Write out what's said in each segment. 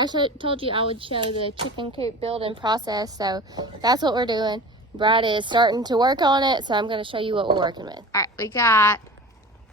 I told you I would show the chicken coop building process, so that's what we're doing. Brad is starting to work on it, so I'm going to show you what we're working with. All right, we got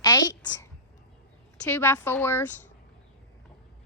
8 2x4s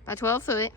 by 12 foot.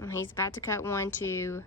And he's about to cut one to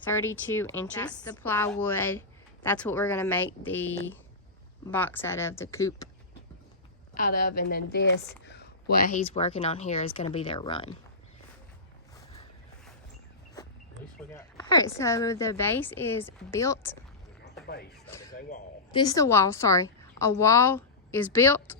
32 inches. That's the plywood. That's what we're going to make the box out of, the coop out of, and then this, what he's working on here, is going to be their run. Alright, so the base is built. This is the wall, sorry. A wall is built.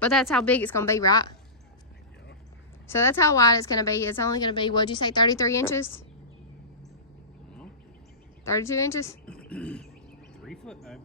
But that's how big it's going to be, right? So that's how wide it's going to be. It's only going to be, what'd you say, 33 inches? 32 inches? 3 foot, babe.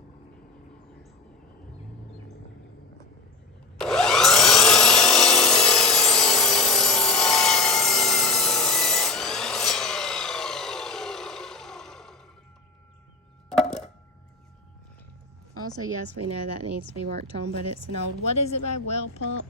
Also, yes, we know that needs to be worked on, but it's an old, what is it, babe? Well pump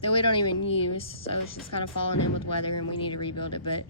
that we don't even use, so it's just kind of falling in with weather, and we need to rebuild it, but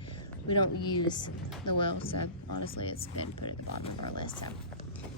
we don't use the well, so honestly, it's been put at the bottom of our list, so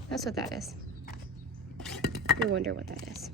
that's what that is. You wonder what that is.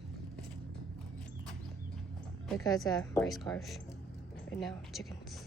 Because race cars, and now chickens.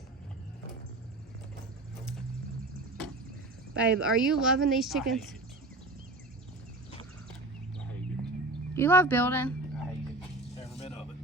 Babe, are you loving these chickens? You love building? I hate it. Every bit of it.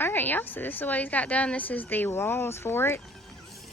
Alright, y'all, so this is what he's got done. This is the walls for it.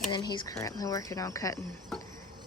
And then he's currently working on cutting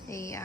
the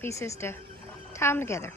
pieces to tie them together.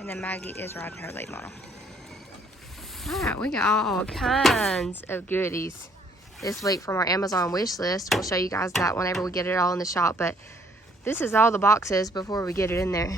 And then Maggie is riding her late model. Alright, we got all kinds of goodies this week from our Amazon wish list. We'll show you guys that whenever we get it all in the shop. But this is all the boxes before we get it in there.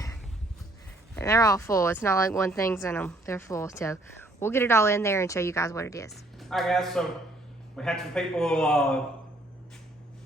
And they're all full. It's not like one thing's in them. They're full. So we'll get it all in there and show you guys what it is. All right, guys. So we had some people,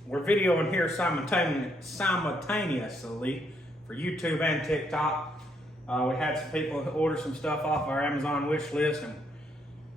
we're videoing here simultaneously for YouTube and TikTok. We had some people order some stuff off our Amazon wish list, and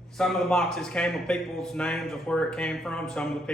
some of the boxes came with people's names of where it came from. Some of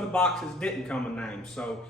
the boxes didn't come with names. So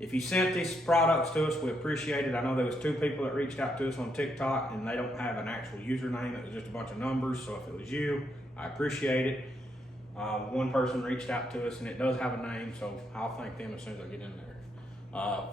if you sent these products to us, we appreciate it. I know there was 2 people that reached out to us on TikTok, and they don't have an actual username. It was just a bunch of numbers. So if it was you, I appreciate it. One person reached out to us, and it does have a name, so I'll thank them as soon as I get in there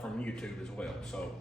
from YouTube as well. So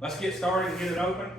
let's get started and get it open.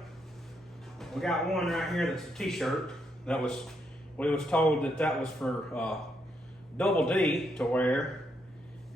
We got one right here that's a t-shirt. We was told that was for Double D to wear.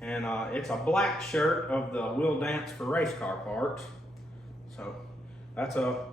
And it's a black shirt of the Will Dance for Race Car Parts. So that's a,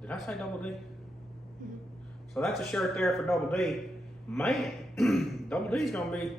did I say Double D? Mm-hmm. So that's a shirt there for Double D. Man, Double D's gonna be,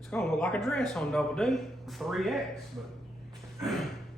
it's gonna look like a dress on Double D, 3X. But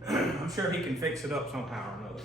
I'm sure he can fix it up somehow or another.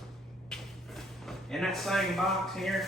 In that same box here,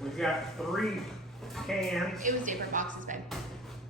we've got 3 cans. It was different boxes, babe.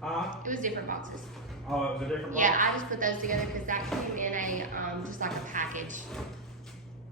It was different boxes. Oh, it was a different box? Yeah, I just put those together because that came in a, just like a package.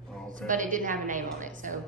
Oh, okay. But it didn't have a name on it, so.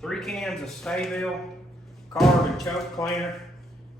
3 cans of Stayville carb and choke cleaner,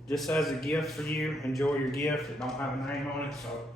just as a gift for you. Enjoy your gift. It don't have a name on it, so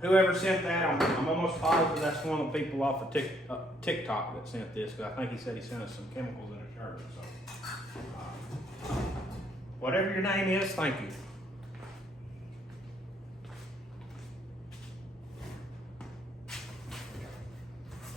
whoever sent that, I'm almost positive that's one of the people off of TikTok that sent this, because I think he said he sent us some chemicals in a shirt. So whatever your name is, thank you.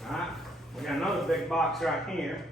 All right, we got another big box right here.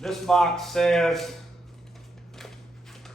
This box says,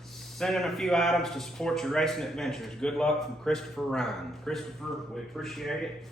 sending a few items to support your racing adventures. Good luck from Christopher Ryan. Christopher, we appreciate it.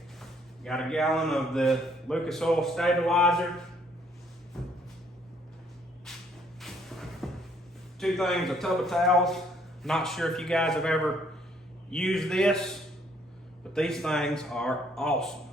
Got a gallon of the Lucas Oil Stabilizer. 2 things, a tub of towels. Not sure if you guys have ever used this, but these things are awesome.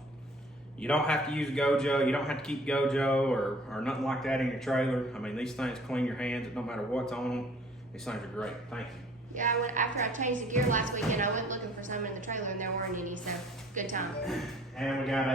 You don't have to use Gojo. You don't have to keep Gojo or nothing like that in your trailer. I mean, these things clean your hands no matter what's on them. These things are great. Thank you. Yeah, after I changed the gear last weekend, I went looking for some in the trailer and there weren't any, so good time. And we got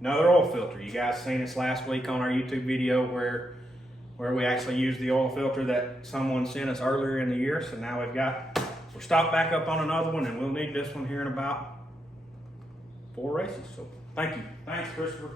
another oil filter. You guys seen this last week on our YouTube video where we actually used the oil filter that someone sent us earlier in the year. So now we're stocked back up on another one, and we'll need this one here in about 4 races. So thank you. Thanks, Christopher.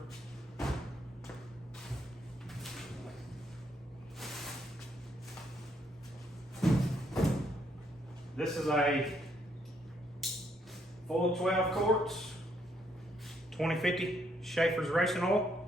This is a full 12 quarts, 2050 Schaefer's racing oil.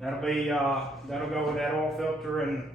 That'll go with that oil filter and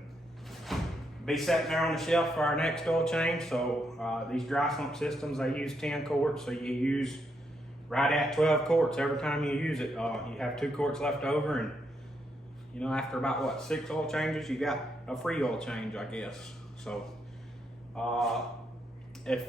be sitting there on the shelf for our next oil change. So these dry sump systems, they use 10 quarts, so you use right at 12 quarts every time you use it. You have 2 quarts left over, and you know, after about what, 6 oil changes, you got a free oil change, I guess. So if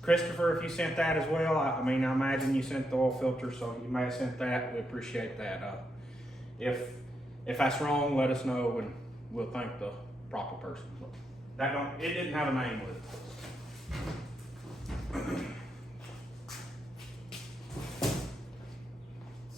Christopher, if you sent that as well, I mean, I imagine you sent the oil filter, so you may have sent that. We appreciate that. If that's wrong, let us know and we'll thank the proper person. It didn't have a name with it.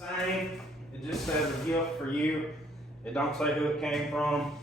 Same. It just says a gift for you. It don't say who it came from.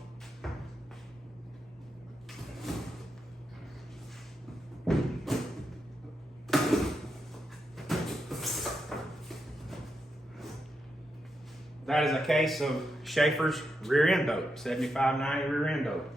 That is a case of Schaefer's rear end dope, 7590 rear end dope.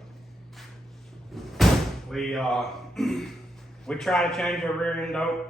We try to change our rear end dope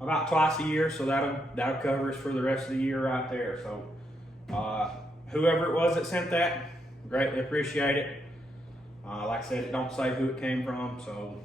about twice a year, so that'll cover us for the rest of the year right there. So whoever it was that sent that, greatly appreciate it. Like I said, it don't say who it came from, so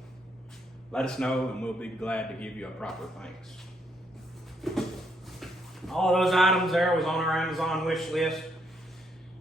let us know and we'll be glad to give you a proper thanks. All of those items there was on our Amazon wish list.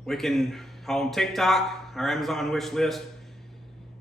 We can, on TikTok, our Amazon wish list,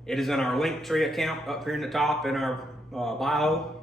it is in our Linktree account up here in the top in our bio.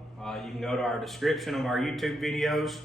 You can go to our description of our YouTube videos.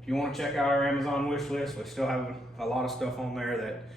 If you want to check out our Amazon wish list, we still have a lot of stuff on there that,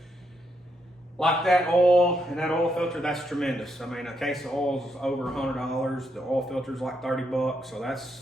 like that oil and that oil filter, that's tremendous. I mean, a case of oil is over $100. The oil filter is like 30 bucks. So that's,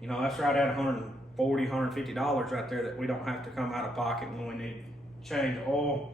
you know, that's right at $140, $150 right there that we don't have to come out of pocket when we need to change oil.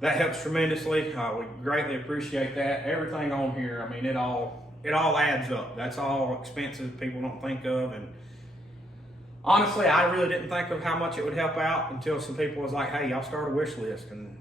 That helps tremendously. We greatly appreciate that. Everything on here, I mean, it all adds up. That's all expenses people don't think of. And honestly, I really didn't think of how much it would help out until some people was like, hey, y'all start a wish list and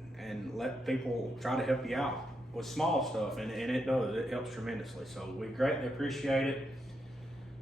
let people try to help you out with small stuff. And it does. It helps tremendously. So we greatly appreciate it.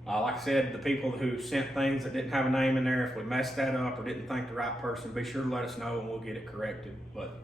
Like I said, the people who sent things that didn't have a name in there, if we messed that up or didn't thank the right person, be sure to let us know and we'll get it corrected. But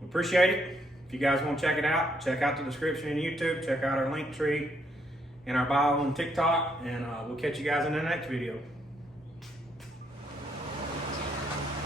we appreciate it. If you guys want to check it out, check out the description in YouTube, check out our link tree and our bio on TikTok, and we'll catch you guys in the next video.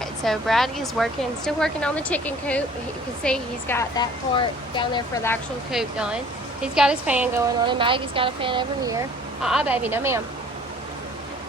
Okay, so Brad is still working on the chicken coop. You can see he's got that part down there for the actual coop done. He's got his fan going on, and Maggie's got a fan over here. Baby, no ma'am.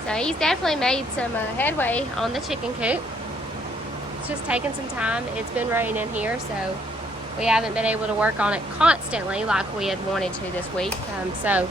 So he's definitely made some headway on the chicken coop. It's just taking some time. It's been raining here, so we haven't been able to work on it constantly like we had wanted to this week. So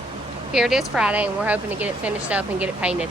here it is Friday, and we're hoping to get it finished up and get it painted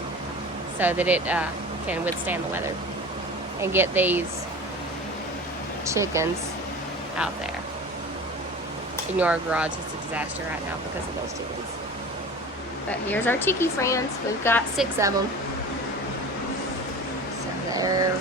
so that it can withstand the weather and get these chickens out there. Ignore our garage, it's a disaster right now because of those chickens. But here's our tiki friends. We've got 6 of them. So they're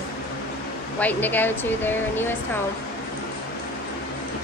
waiting to go to their newest home.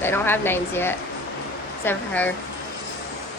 They don't have names yet, except for her.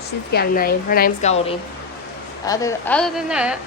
She's got a name. Her name's Goldie. Other than that,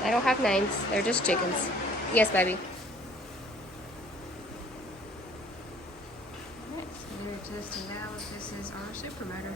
they don't have names. They're just chickens. Yes, baby. So we're testing out. This is our super motor.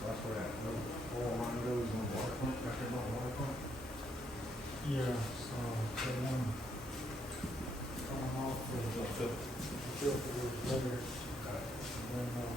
So that's where that little oil line goes on the water pump, right there by the water pump? Yeah, so the one going off the filter was there. And then,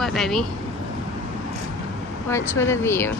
What, baby? Lunch with a view.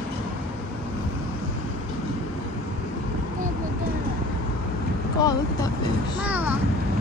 Oh, look at that fish. Mama,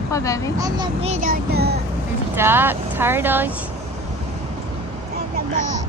What, baby? there's a big duck. There's a duck, turtles. There's a bug.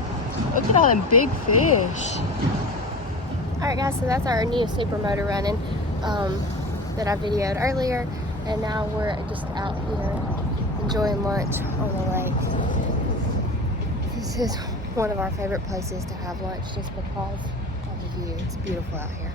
Look at all them big fish. Alright guys, so that's our new super motor running that I videoed earlier. And now we're just out here enjoying lunch on the lake. This is one of our favorite places to have lunch just because of the view. It's beautiful out here.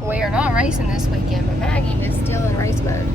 We are not racing this weekend, but Maggie is still in race mode.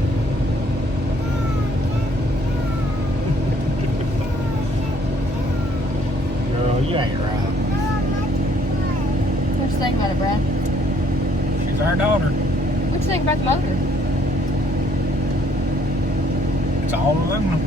Girl, you ain't right. What you think about it, Brad? She's our daughter. What you think about the motor? It's all aluminum.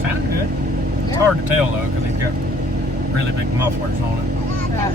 Sounds good. Yeah. It's hard to tell though, because he's got really big mufflers on it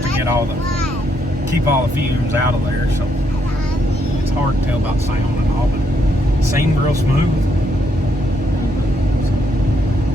to get all the keep all the fumes out of there. So it's hard to tell about sound and all, but it seemed real smooth. So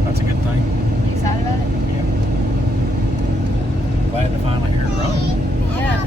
that's a good thing. You excited about it? Yeah. Glad to finally hear it run. Yeah, I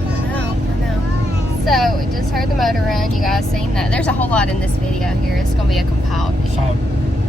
know. So, we just heard the motor run. You guys seen that? There's a whole lot in this video here. It's going to be a compiled video. So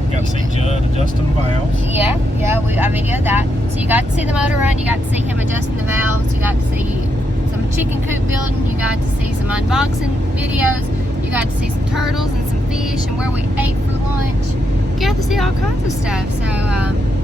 you got to see Judd adjusting the valves. Yeah, I videoed that. So you got to see the motor run. You got to see him adjusting the valves. You got to see some chicken coop building. You got to see some unboxing videos. You got to see some turtles and some fish and where we ate for lunch. You got to see all kinds of stuff. So,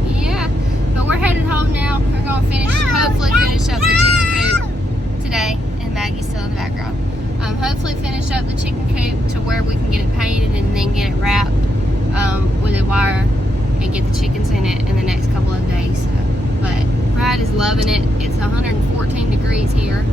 yeah. But we're headed home now. We're going to hopefully finish up the chicken coop today. And Maggie's still in the background. Hopefully finish up the chicken coop to where we can get it painted and then get it wrapped with a wire and get the chickens in it in the next couple of days. So, but Brad is loving it. It's 114 degrees here.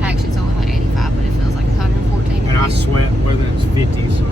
Actually, it's only like 85, but it feels like it's 114 degrees. And I sweat whether it's 50, so.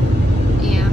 Yeah,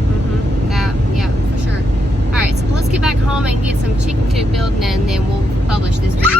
yeah, for sure. Alright, so let's get back home and get some chicken coop building and then we'll publish this video.